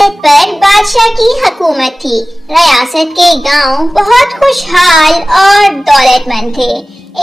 रियासत पर बादशाह की हुकूमत थी। रियासत के गांव बहुत खुशहाल और दौलतमंद थे।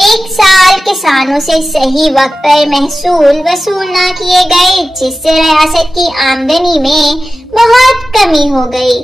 एक साल किसानों से सही वक्त पर महसूल वसूल न किए गए, जिससे रियासत की आमदनी में बहुत कमी हो गई।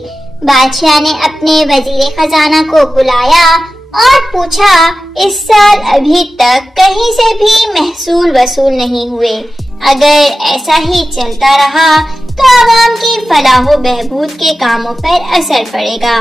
बादशाह ने अपने वजीर खजाना को बुलाया और पूछा, इस साल अभी तक कहीं से भी महसूल वसूल नहीं हुए। अगर ऐसा ही चलता रहा तो आवाम की फलाह बहबूद के कामों पर असर पड़ेगा।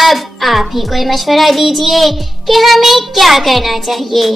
अब आप ही कोई मशवरा दीजिए कि हमें क्या करना चाहिए।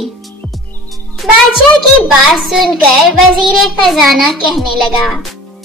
बादशाह की बात सुनकर वजीर खजाना कहने लगा,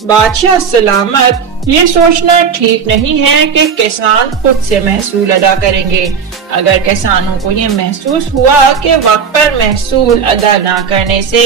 बादशाह सलामत, ये सोचना ठीक नहीं है कि किसान खुद से महसूल अदा करेंगे। अगर किसानों को ये महसूस हुआ कि वक्त पर महसूल अदा ना करने से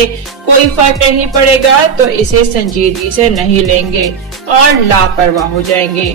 कोई फर्क नहीं पड़ेगा तो इसे संजीदगी से नहीं लेंगे और लापरवाह हो जाएंगे।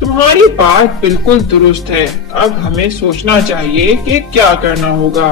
तुम्हारी बात बिल्कुल दुरुस्त है। अब हमें सोचना चाहिए कि क्या करना होगा।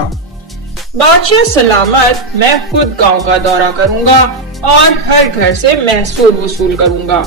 बादशाह सलामत, मैं खुद गांव का दौरा करूंगा और हर घर से महसूल वसूल करूंगा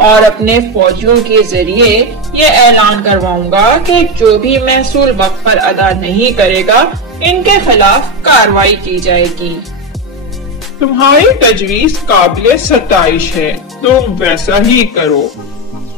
और अपने फौजियों के जरिए ये ऐलान करवाऊंगा कि जो भी महसूल वक्त पर अदा नहीं करेगा इनके खिलाफ कार्रवाई की जाएगी। तुम्हारी तजवीज काबिले सताइश है, तुम वैसा ही करो।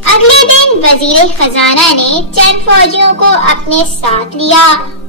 अगले दिन वजीर खजाना ने चंद फौजियों को अपने साथ लिया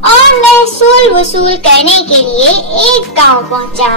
और महसूल वसूल करने के लिए एक गांव पहुंचा।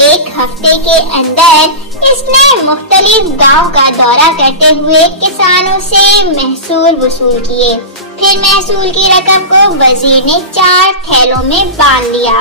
एक हफ्ते के अंदर इसने मुख्तलिफ गांव का दौरा करते हुए किसानों से महसूल वसूल किए। फिर महसूल की रकम को वजीर ने 4 थैलों में बांध लिया।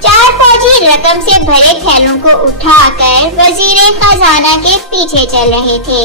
4 फौजी रकम से भरे थैलों को उठाकर वजीर खजाना के पीछे चल रहे थे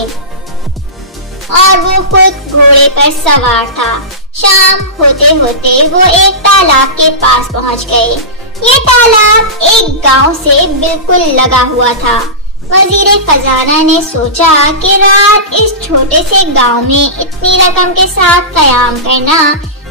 और वो खुद घोड़े पर सवार था। शाम होते होते वो एक तालाब के पास पहुंच गए। ये तालाब एक गांव से बिल्कुल लगा हुआ था। वजीर खजाना ने सोचा कि रात इस छोटे से गांव में इतनी रकम के साथ कयाम करना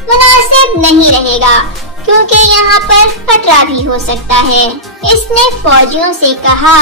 मुनासिब नहीं रहेगा, क्योंकि यहाँ पर खतरा भी हो सकता है। इसने फौजियों से कहा,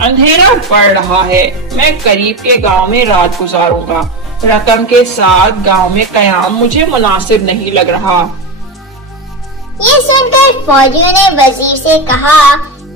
अंधेरा पड़ रहा है, मैं करीब के गांव में रात गुजारूंगा। रकम के साथ गांव में कयाम मुझे मुनासिब नहीं लग रहा। ये सुनकर फौजियों ने वजीर से कहा,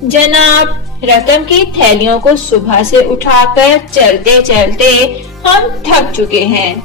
जनाब, रकम की थैलियों को सुबह से उठाकर चलते चलते हम थक चुके हैं।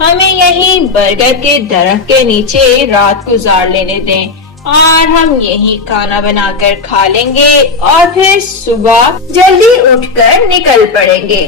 हमें यही बरगद के दरख्त के नीचे रात गुजार लेने दें और हम यही खाना बनाकर खा लेंगे और फिर सुबह जल्दी उठकर निकल पड़ेंगे।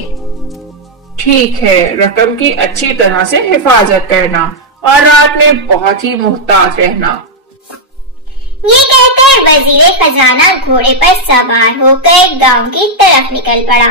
ठीक है, रकम की अच्छी तरह से हिफाजत करना और रात में बहुत ही मुहतात रहना। ये कहकर वजीर खजाना घोड़े पर सवार होकर गांव की तरफ निकल पड़ा।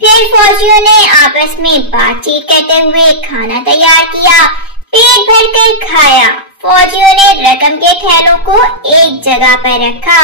फिर फौजियों ने आपस में बातचीत करते हुए खाना तैयार किया, पेट भरकर खाया। फौजियों ने रकम के थैलों को एक जगह पर रखा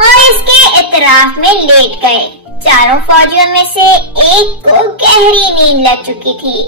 और इसके इतराफ में लेट गए। चारों फौजियों में से एक को गहरी नींद लग चुकी थी।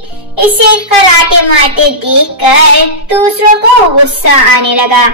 इसे खर्राटे मारते देखकर दूसरों को गुस्सा आने लगा।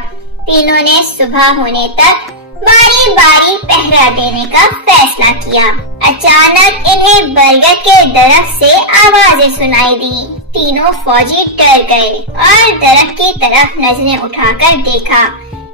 तीनों ने सुबह होने तक बारी बारी पहरा देने का फैसला किया। अचानक इन्हें बरगद के दरख्त से आवाजें सुनाई दी। तीनों फौजी डर गए और दरख्त की तरफ नजरें उठाकर देखा।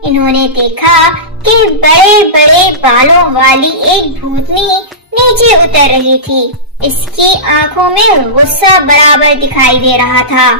इन्होंने देखा कि बड़े बड़े बालों वाली एक भूतनी नीचे उतर रही थी। इसकी आंखों में गुस्सा बराबर दिखाई दे रहा था।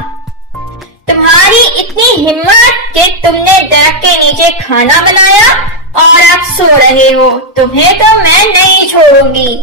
तुम्हारी इतनी हिम्मत कि तुमने दरख्त के नीचे खाना बनाया और अब सो रहे हो, तुम्हें तो मैं नहीं छोड़ूंगी।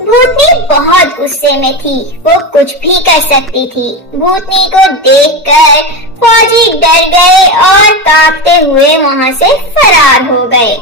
भूतनी बहुत गुस्से में थी, वो कुछ भी कर सकती थी। भूतनी को देखकर फौजी डर गए और कांपते हुए वहाँ से फरार हो गए।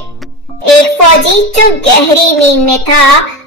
एक फौजी जो गहरी नींद में था,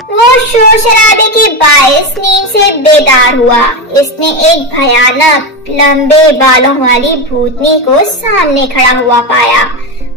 वो शोर शराबे के बायस नींद से बेदार हुआ। इसने एक भयानक लंबे बालों वाली भूतनी को सामने खड़ा हुआ पाया।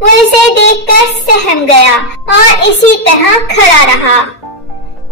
वो इसे देखकर सहम गया और इसी तरह खड़ा रहा।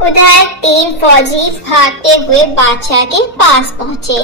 उधर 3 फौजी भागते हुए बादशाह के पास पहुँचे।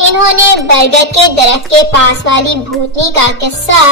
इन्होंने बरगद के दरख्त के पास वाली भूतनी का किस्सा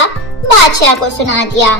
बादशाह को सुना दिया।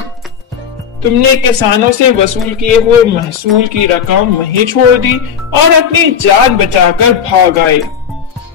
तुम ने किसानों से वसूल किए हुए महसूल की रकम वहीं छोड़ दी और अपनी जान बचाकर भाग आए।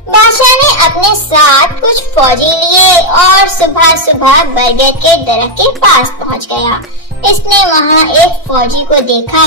बादशाह ने अपने साथ कुछ फौजी लिए और सुबह सुबह बरगद के दरख्त के पास पहुंच गया। इसने वहां एक फौजी को देखा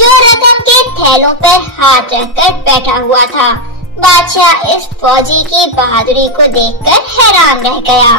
जो रकम के थैलों पर हाथ रखकर बैठा हुआ था। बादशाह इस फौजी की बहादुरी को देखकर हैरान रह गया।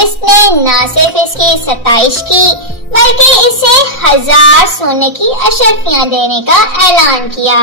इसने न सिर्फ इसकी सताइश की बल्कि इसे 1000 सोने की अशर्फियां देने का ऐलान किया।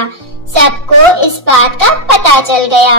सबको इस बात का पता चल गया।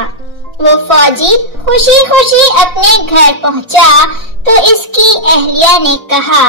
वो फौजी खुशी खुशी अपने घर पहुंचा तो इसकी अहलिया ने कहा,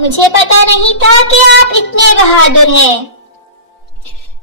मुझे पता नहीं था कि आप इतने बहादुर हैं।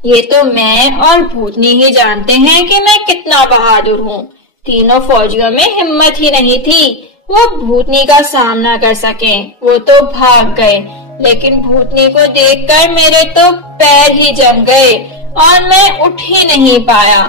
ये तो मैं और भूतनी ही जानते हैं कि मैं कितना बहादुर हूँ। तीनों फौजियों में हिम्मत ही नहीं थी वो भूतनी का सामना कर सकें। वो तो भाग गए, लेकिन भूतनी को देखकर मेरे तो पैर ही जम गए और मैं उठ ही नहीं पाया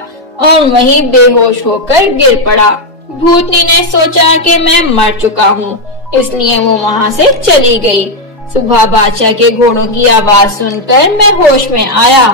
और वहीं बेहोश होकर गिर पड़ा। भूतनी ने सोचा कि मैं मर चुका हूँ, इसलिए वो वहाँ से चली गई। सुबह बादशाह के घोड़ों की आवाज सुनकर मैं होश में आया।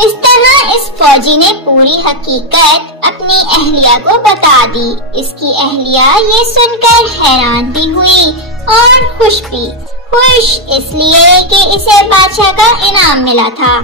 इस तरह इस फौजी ने पूरी हकीकत अपनी अहलिया को बता दी। इसकी अहलिया ये सुनकर हैरान भी हुई और खुश भी। खुश इसलिए कि इसे बादशाह का इनाम मिला था।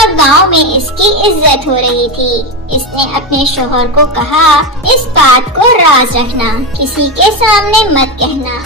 अब गांव में इसकी इज्जत हो रही थी। इसने अपने शोहर को कहा, इस बात को राज रखना, किसी के सामने मत कहना।